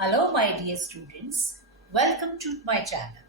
Hello, my dear students. Welcome to my channel.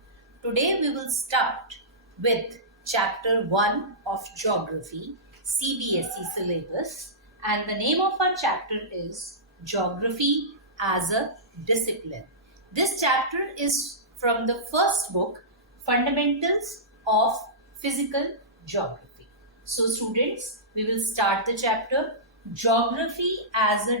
Today we will start with chapter 1 of Geography, CBSE syllabus, and the name of our chapter is Geography as a Discipline. This chapter is from the first book, Fundamentals of Physical Geography. So, students, we will start the chapter Geography as a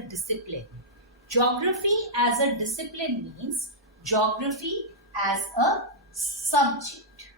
Discipline. Geography as a discipline means geography as a subject.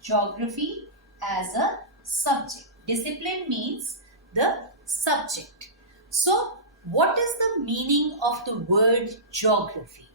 Geography as a subject. Discipline means the subject. So, what is the meaning of the word geography?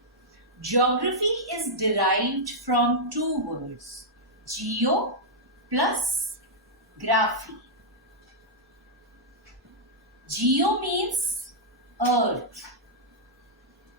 Geography is derived from two words, geo plus graphy. Geo means earth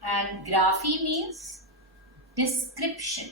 and graphy means description.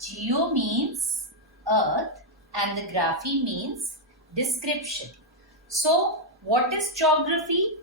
Geo means earth and the graphy means description. So, what is geography?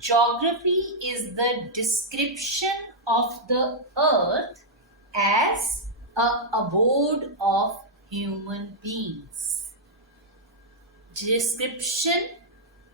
Geography is the description of the earth as a abode of human beings. Description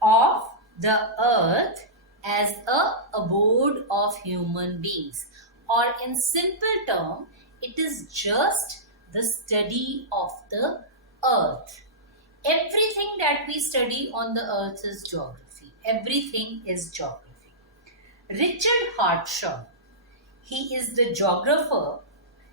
of the earth as a abode of human beings, or in simple term it is just the study of the earth. Everything that we study on the earth is geography. Everything is geography. Richard Hartshorne, he is the geographer,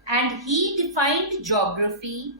and he defined geography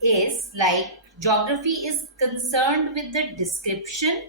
is like geography is concerned with the description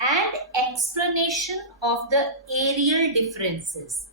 and explanation of the aerial differences.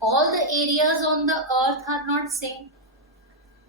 All the areas on the earth are not same.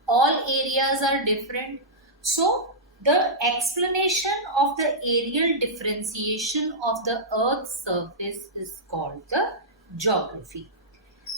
All areas are different. So, the explanation of the aerial differentiation of the earth's surface is called the geography.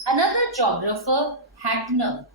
Another geographer, Hattner,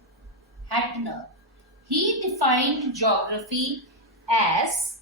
he defined geography as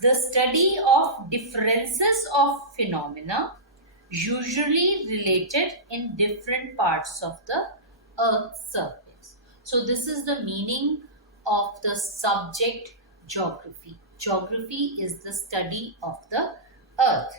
the study of differences of phenomena usually related in different parts of the earth's surface. So this is the meaning of the subject geography. Geography is the study of the earth.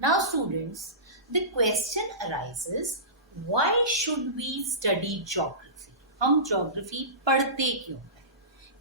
Now students, the question arises, why should we study geography? हम geography पढ़ते क्यों हैं?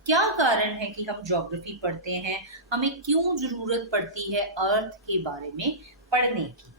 क्या कारण है कि हम geography पढ़ते हैं? हमें क्यों जरूरत पड़ती है अर्थ के बारे में पढ़ने की?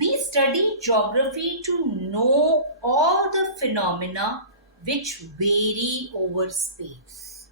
We study geography to know all the phenomena which vary over space.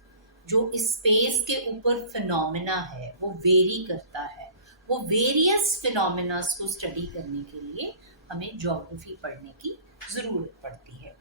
जो इस स्पेस के ऊपर फिनोमेना है वो वेरी करता है, वो वेरियस फिनोमेना को स्टडी करने के लिए हमें ज्योग्राफी पढ़ने की जरूरत पड़ती है.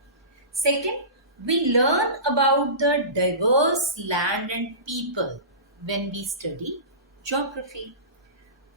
Second, we learn about the diverse land and people when we study geography.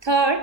Third,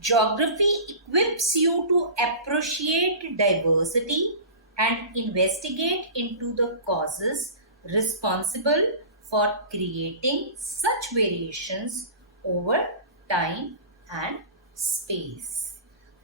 geography equips you to appreciate diversity and investigate into the causes responsible for creating such variations over time and space.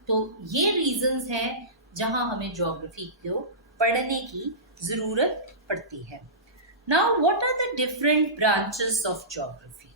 तो ये reasons हैं जहां हमें geography को पढ़ने की जरूरत पड़ती है. Now what are the different branches of geography?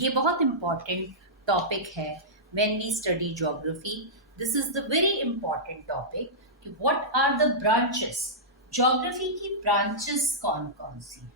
ये बहुत इंपॉर्टेंट टॉपिक है when we study geography. This is the very important topic कि what are the branches. Geography की ब्रांचेस कौन कौन सी हैं?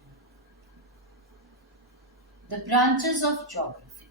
The branches of geography.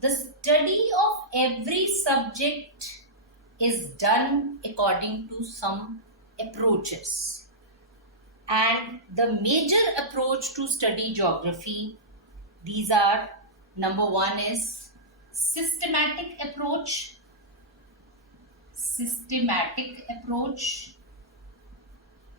The study of every subject is done according to some approaches. And the major approach to study geography, these are, number one is systematic approach. Systematic approach.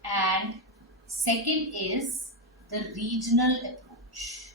And second is the regional approach.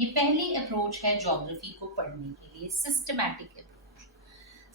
ये पहली approach है geography को पढ़ने के लिए, systematic approach.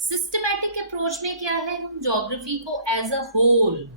Systematic approach में क्या है? हम ज्योग्राफी को एज अ होल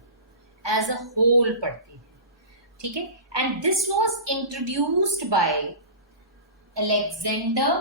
पढ़ते हैं. ठीक है. And this was introduced by Alexander,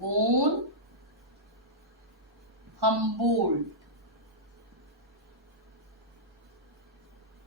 von Humboldt,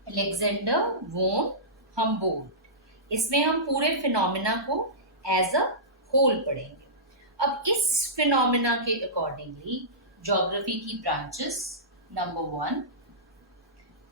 Alexander वोन हम्बोल्ट। इसमें हम पूरे फिनोमिना को एज अ होल पढ़ेंगे। अब इस फिनोमिना के अकॉर्डिंगली ज्योग्राफी की branches, number 1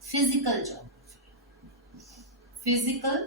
physical geography, physical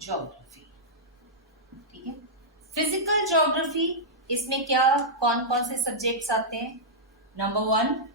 geography, ठीक है। फिजिकल ज्योग्राफी, इसमें क्या कौन कौन से सब्जेक्ट्स आते हैं? नंबर 1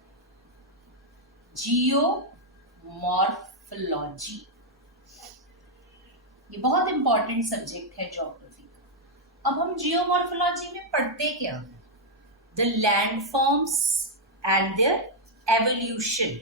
जियोमॉर्फोलॉजी, ये बहुत इंपॉर्टेंट सब्जेक्ट है ज्योग्राफी का। अब हम जियोमॉर्फोलॉजी में पढ़ते क्या है? The landforms and their evolution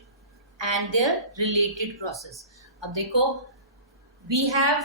and their related process. अब देखो, we have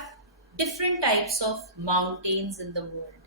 different types of mountains in the world,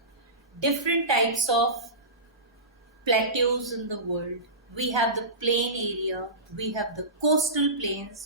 different types of plateaus in the world. We have the plain area, we have the coastal plains,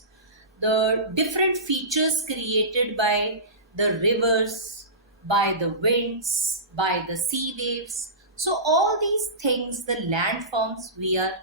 the different features created by the rivers, by the winds, by the sea waves. So all these things, the landforms, we are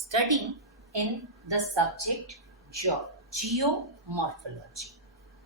studying in the subject geomorphology.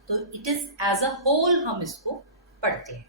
तो it is as a whole हम इसको पढ़ते हैं।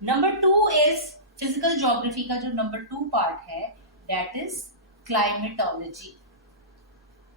Number 2 is physical geography का जो number 2 part है, that is climatology.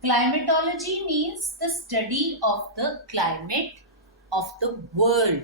Climatology means the study of the climate of the world.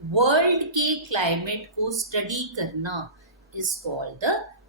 World के climate को स्टडी करना इज कॉल्ड द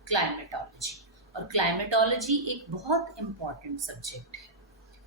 क्लाइमेटोलॉजी। और क्लाइमेटोलॉजी एक बहुत इंपॉर्टेंट सब्जेक्ट है,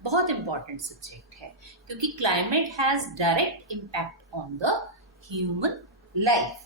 बहुत इंपॉर्टेंट सब्जेक्ट है, क्योंकि climate has direct impact on the human life.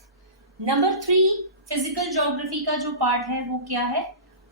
Number 3 physical geography का जो पार्ट है वो क्या है?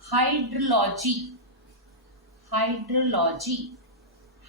हाइड्रोलॉजी। हाइड्रोलॉजी,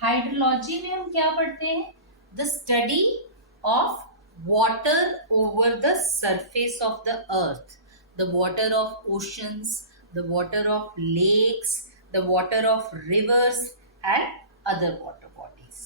हाइड्रोलॉजी में हम क्या पढ़ते हैं? The study of water over the surface of the earth, the water of oceans, the water of lakes, the water of rivers and other water bodies.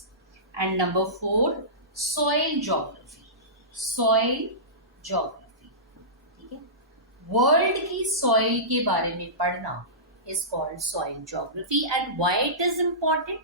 And number 4 soil geography, soil geography, ठीक है। World की soil के बारे में पढ़ना is called soil geography. And why it is important?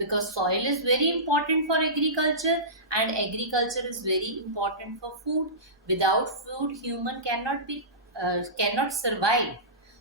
Because soil is very important for agriculture, and agriculture is very important for food. Without food human cannot survive.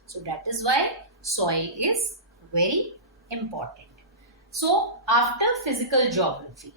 So that is why soil is very important. So after physical geography,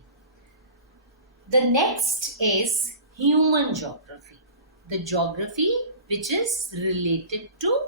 the next is human geography, the geography which is related to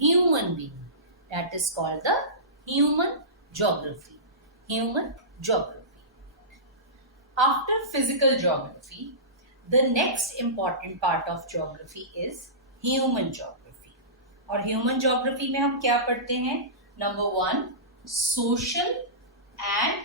human being, that is called the human geography. Human geography. After physical geography, the next important part of geography is human geography. और human geography में हम क्या पढ़ते हैं? Number 1 social and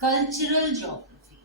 cultural geography,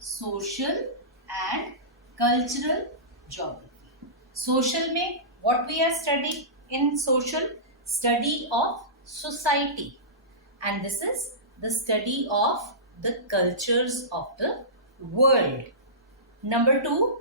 social and cultural geography. Social में what we are studying in social? Study of society, and this is the study of the cultures of the world. Number 2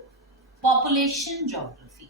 population geography,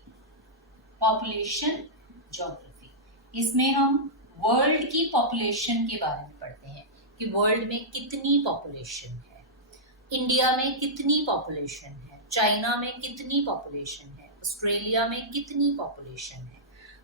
population geography, इसमें हम world की population के बारे में पढ़ते हैं कि वर्ल्ड में कितनी पॉपुलेशन है, इंडिया में कितनी पॉपुलेशन है, चाइना में कितनी पॉपुलेशन है, ऑस्ट्रेलिया में कितनी पॉपुलेशन है।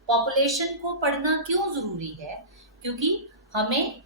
पॉपुलेशन को पढ़ना क्यों जरूरी है? क्योंकि हमें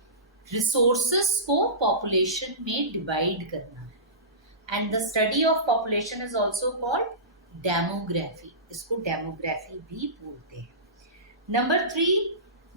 रिसोर्सेस को पॉपुलेशन में डिवाइड करना है। And the study of population is also called demography, इसको डेमोग्राफी भी बोलते हैं। Number 3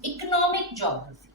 economic geography,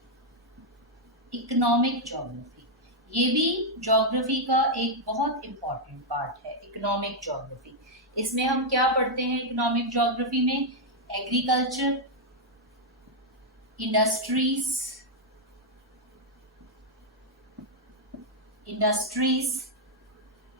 economic geography, ये भी ज्योग्राफी का एक बहुत इंपॉर्टेंट पार्ट है। इकोनॉमिक ज्योग्राफी, इसमें हम क्या पढ़ते हैं? इकोनॉमिक ज्योग्राफी में agriculture, industries,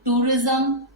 tourism,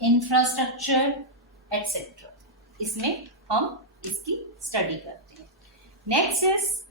infrastructure etcetera, इसमें हम इसकी स्टडी करते हैं। Next is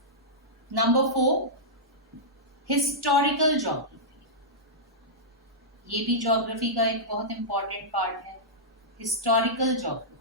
number 4 historical geography, ये भी ज्योग्राफी का एक बहुत इंपॉर्टेंट पार्ट है। Historical geography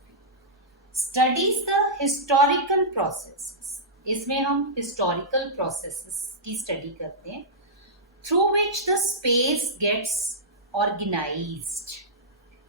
studies the historical processes, इसमें हम हिस्टोरिकल प्रोसेसेस की स्टडी करते हैं, through which the space gets organized,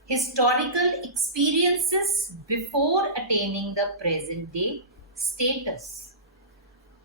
historical experiences before attaining the present day status.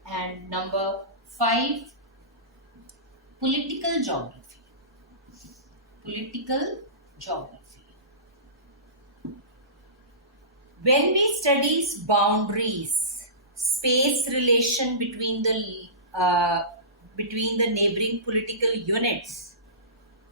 And number 5, political geography. Political geography. When we study boundaries, space relation between the neighboring political units,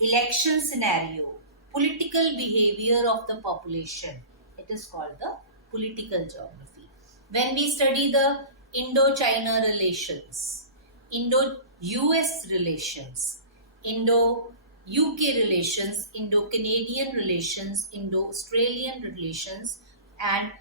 election scenario, political behavior of the population, it is called the political geography. When we study the Indo-China relations, Indo-US relations, Indo-UK relations, Indo-Canadian relations, Indo-Australian relations, and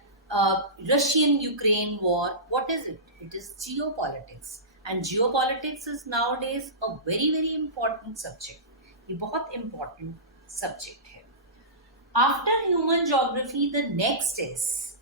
Russian-Ukraine war, what is it? It is geopolitics. And geopolitics is nowadays a very, very important subject. ये बहुत important subject है. After human geography, the next is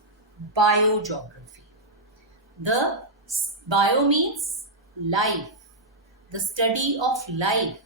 biogeography. The bio means life. The study of life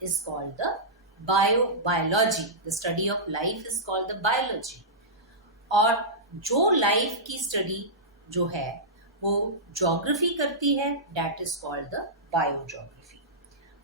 is called the biology. The study of life is called the biology. और जो life की study जो है वो geography करती है, that is called the biogeography.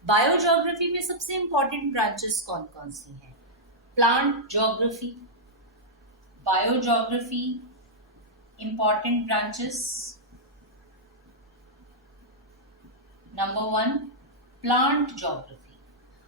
Biogeography में सबसे इंपॉर्टेंट ब्रांचेस कौन कौन सी हैं? Plant geography, biogeography, important branches. Number 1, plant geography.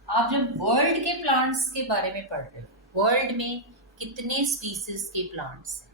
आप जब वर्ल्ड के प्लांट्स के बारे में पढ़ रहे हो, वर्ल्ड में कितने स्पीसीज के प्लांट्स हैं,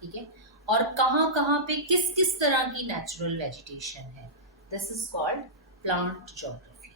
ठीक है, और कहाँ कहाँ पे किस किस तरह की नेचुरल वेजिटेशन है, this is called plant geography.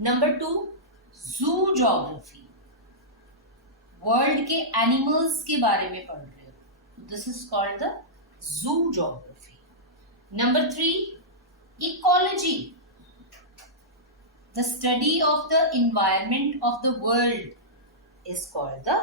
Number 2, जू ज्योग्राफी. वर्ल्ड के एनिमल्स के बारे में पढ़ रहे हो, this is called the zoo geography. Number 3, ecology. The study of the environment of the world is called the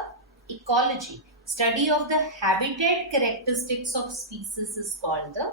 ecology. Study of the habitat characteristics of species is called the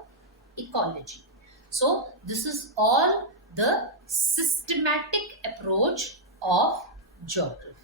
ecology. So this is all the systematic approach of geography.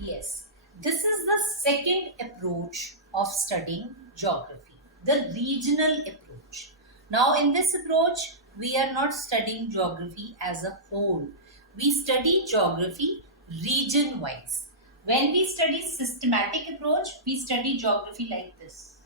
Yes, this is the second approach of studying geography, the regional approach. Now in this approach we are not studying geography as a whole. We study geography region wise. When we study systematic approach, we study geography like this,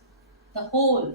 the whole.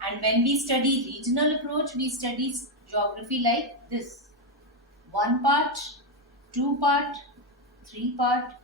And when we study regional approach, we study geography like this, 1 part, 2 part, 3 part,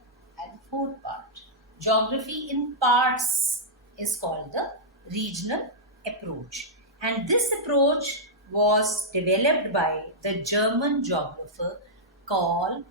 and 4 part. Geography in parts is called the regional approach. And this approach was developed by the German geographer Karl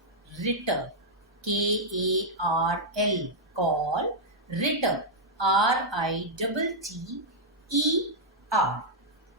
Ritter. Karl, Karl Ritter, Ritter.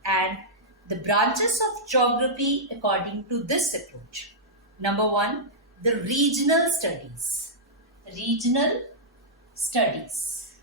And the branches of geography according to this approach. Number 1, the regional studies. Regional studies.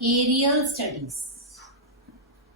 Aerial studies.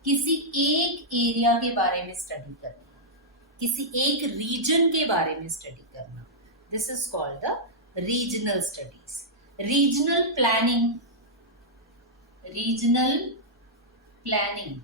किसी एक area के बारे में study करना, किसी एक reason के बारे में स्टडी करना, this is called the regional studies. Regional planning. Regional planning,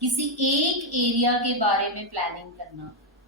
किसी एक एरिया के बारे में प्लानिंग करना,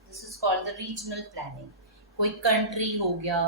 this is called the regional planning. कोई कंट्री हो गया,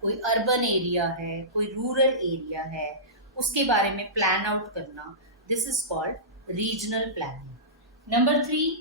कोई अर्बन एरिया है, कोई रूरल एरिया है, उसके बारे में प्लान आउट करना, this is called regional planning. Number 3,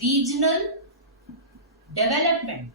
regional development.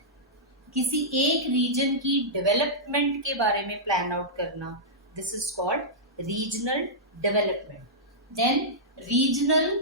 किसी एक रीजन की डेवलपमेंट के बारे में प्लान आउट करना, this is called regional development. Then regional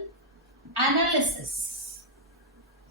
analysis.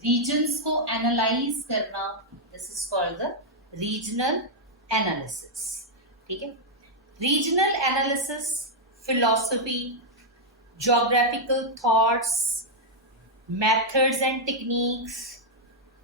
Regions को एनालाइज करना, this is called the regional analysis. ठीक है. Regional analysis, philosophy, geographical thoughts, methods and techniques,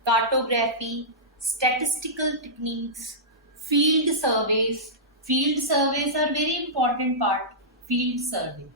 cartography, statistical techniques, field surveys. Field surveys are very important part. Field survey.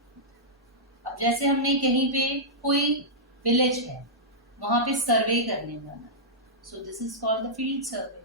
अब जैसे हमने कहीं पे कोई विलेज है, वहां पे सर्वे करने जाना, सो this is called the field सर्वे.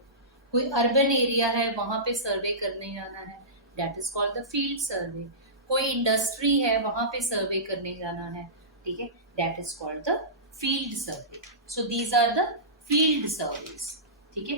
कोई अर्बन एरिया है, वहां पे सर्वे करने जाना है, that is called the field सर्वे. कोई इंडस्ट्री है, वहां पे सर्वे करने जाना है, ठीक है, that is called the field survey. So these are the field surveys, ठीक है.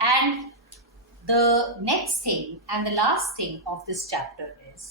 And the next thing and the last thing of this chapter is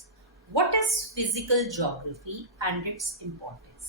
what is physical geography and its importance.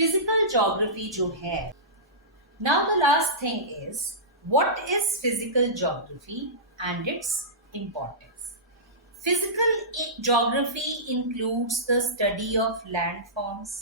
Physical geography जो है, now the last thing is what is physical geography and its importance. Physical geography includes the study of landforms,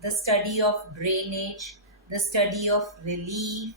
the study of drainage, the study of relief,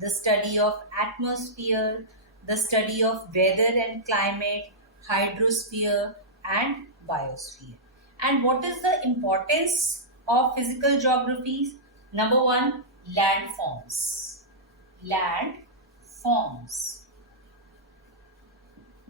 the study of atmosphere, the study of weather and climate, hydrosphere and biosphere. And what is the importance of physical geography? Number one, landforms. Landforms.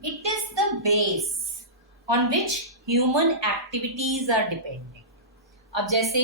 It is the base on which human activities are depending. अब जैसे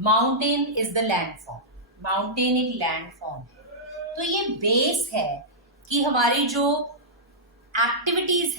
mountain is the landform, mountain एक landform है, तो ये base है कि हमारी जो एक्टिविटीज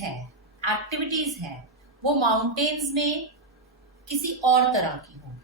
हैं वो माउंटेन्स में किसी और तरह की होंगी.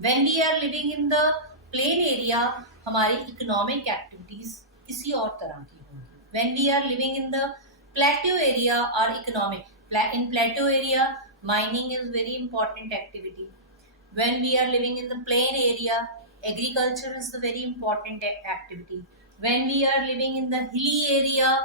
When we are living in the plain area, हमारी इकोनॉमिक एक्टिविटीज किसी और तरह की होंगी. When we are living in the plateau area और economic, in plateau area mining is very important activity. When we are living in the plain area, agriculture is the very important activity. When we are living in the hilly area,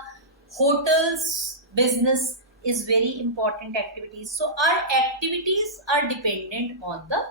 hotels business is very important activities. So our activities are dependent on the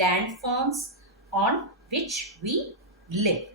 landforms on which we live.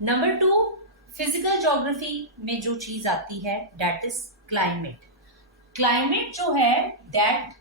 Number 2, physical geography में जो चीज आती है that is climate. Climate जो है that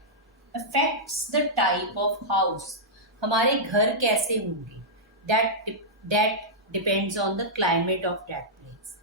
affects the type of house. हमारे घर कैसे होंगे, that depends on the climate of that place.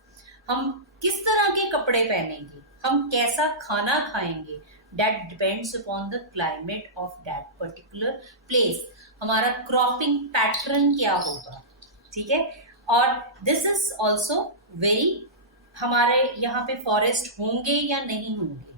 हम किस तरह के कपड़े पहनेंगे, हम कैसा खाना खाएंगे, that depends upon the climate of that particular place. हमारा क्रॉपिंग पैटर्न क्या होगा, ठीक है. और दिस इज ऑल्सो वेरी, हमारे यहाँ पे फॉरेस्ट होंगे या नहीं होंगे,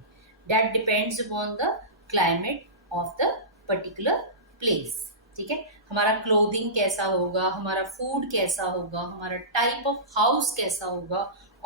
that depends upon the climate of the particular place. ठीक है. हमारा क्लोथिंग कैसा होगा, हमारा फूड कैसा होगा, हमारा टाइप ऑफ हाउस कैसा होगा,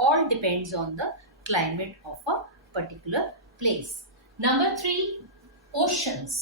all depends on the climate of a particular place. Number 3, oceans.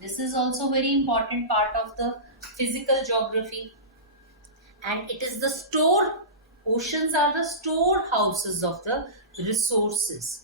This is also very important part of the physical geography, and it is the store. Oceans are the storehouses of the resources.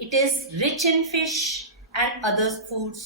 It is rich in fish and other foods.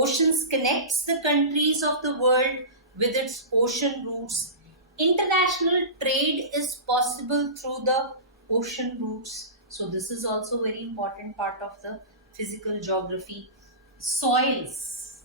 Oceans connects the countries of the world with its ocean routes. International trade is possible through the ocean routes. So this is also very important part of the physical geography. Soils.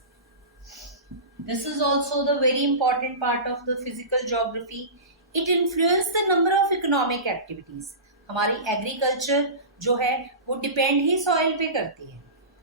This is also the very important part of the physical geography. It influences the number of economic activities. हमारी agriculture जो है वो depend ही soil पे करती है.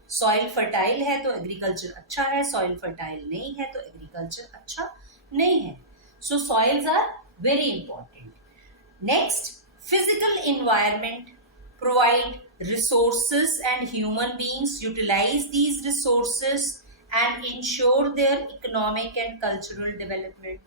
Soil fertile है तो agriculture अच्छा है, सॉइल फर्टाइल नहीं है तो एग्रीकल्चर अच्छा नहीं है. So soils are very important. Next, physical environment provide resources and human beings utilise these resources and ensure their economic and cultural development.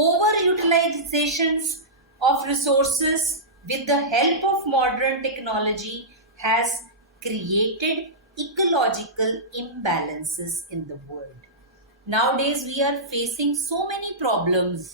Over-utilizations of resources with the help of modern technology has created ecological imbalances in the world. Nowadays, we are facing so many problems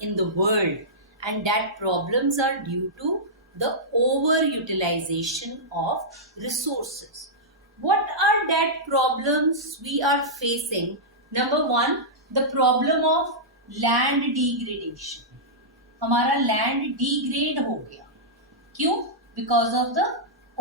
in the world, and that problems are due to the over-utilization of resources. What are that problems we are facing? Number 1, the problem of land degradation. हमारा land degrade हो गया. क्यों? Because of the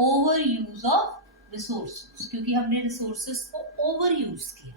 overuse of resources. क्योंकि हमने resources को overuse किया.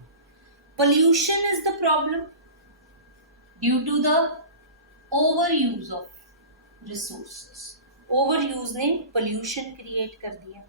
Pollution is the problem due to the overuse of resources. Over use ने pollution create कर दिया।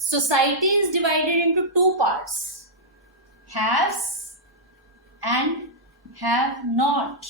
Society is divided into two parts, haves and have not,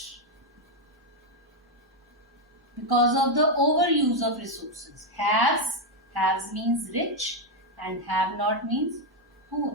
because of the overuse of resources. Haves means rich and have not means poor.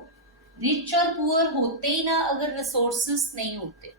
Rich और poor होते ही ना अगर resources नहीं होते।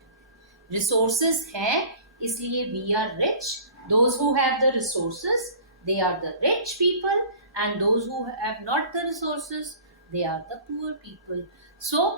Resources हैं इसलिए we are rich. Those who have the resources, they are the rich people, and those who have not the resources, they are the poor people. So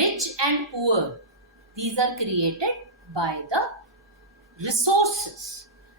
rich and poor, these are created by the resources.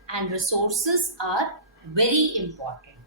And resources are very important.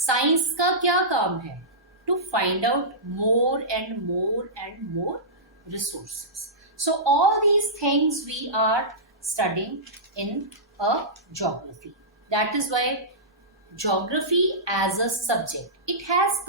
Science का क्या काम है? To find out more and more and more resources. So all these things we are studying in a geography. That is why geography as a subject, it has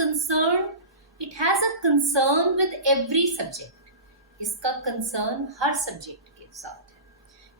a concern with every subject. इसका concern हर subject के साथ है।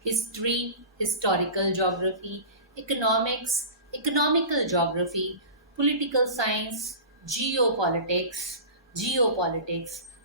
History, historical geography, economics, economical geography, political science, geopolitics,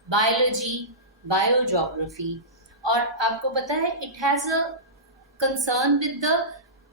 biology, biogeography, और आपको पता है it has a concern with the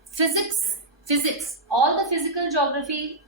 physics. All the physical geography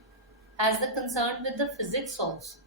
has the concern with the physics also.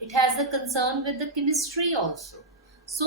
It has the concern with the chemistry also. So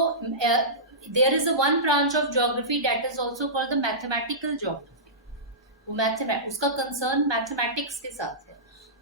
there is a one branch of geography that is also called the mathematical geography. उसका concern mathematics के साथ है।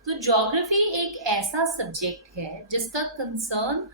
तो geography एक ऐसा subject है जिसका concern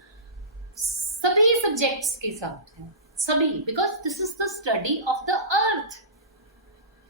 सभी सब्जेक्ट्स के साथ है, सभी, because this is the study of the अर्थ।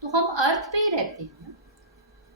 तो हम अर्थ पे ही रहते हैं,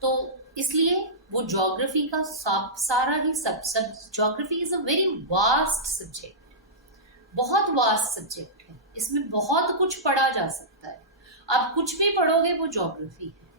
तो इसलिए वो ज्योग्राफी का सारा ही सब geography is a very vast subject, बहुत वास्ट सब्जेक्ट है, इसमें बहुत कुछ पढ़ा जा सकता है। आप कुछ भी पढ़ोगे वो ज्योग्राफी है।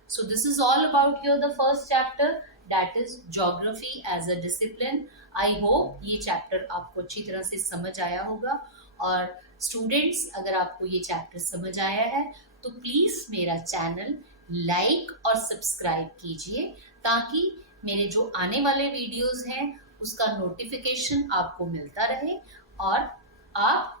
So this is all about your the first chapter, that is geography as a discipline. I hope ये चैप्टर आपको अच्छी तरह से समझ आया होगा। और स्टूडेंट्स, अगर आपको ये चैप्टर समझ आया है तो प्लीज मेरा चैनल लाइक और सब्सक्राइब कीजिए, ताकि मेरे जो आने वाले वीडियोस हैं उसका नोटिफिकेशन आपको मिलता रहे और आप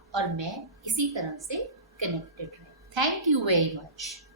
और मैं इसी तरह से कनेक्टेड रहे। Thank you very much.